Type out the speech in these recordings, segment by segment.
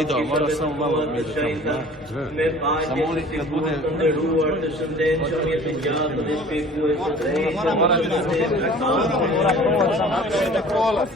Ido, mora samo malo meditati. Samo oni kad bude...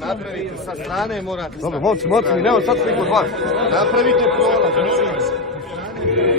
Napravite sa strane, morate. Dobro, momci, nema sad svi kod vas. Napravite prolaz.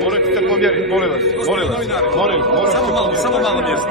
Morate se pomjeriti, molim vas. Samo malo mjesto.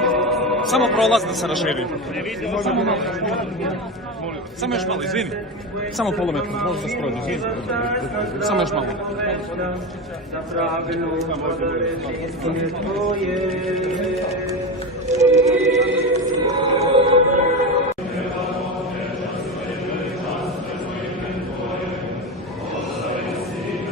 Samo prolaz da se raširi. Samo još malo, izvini. Samo polometar, možda se sprođe, izvini. Samo još malo.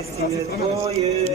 Istine tvoje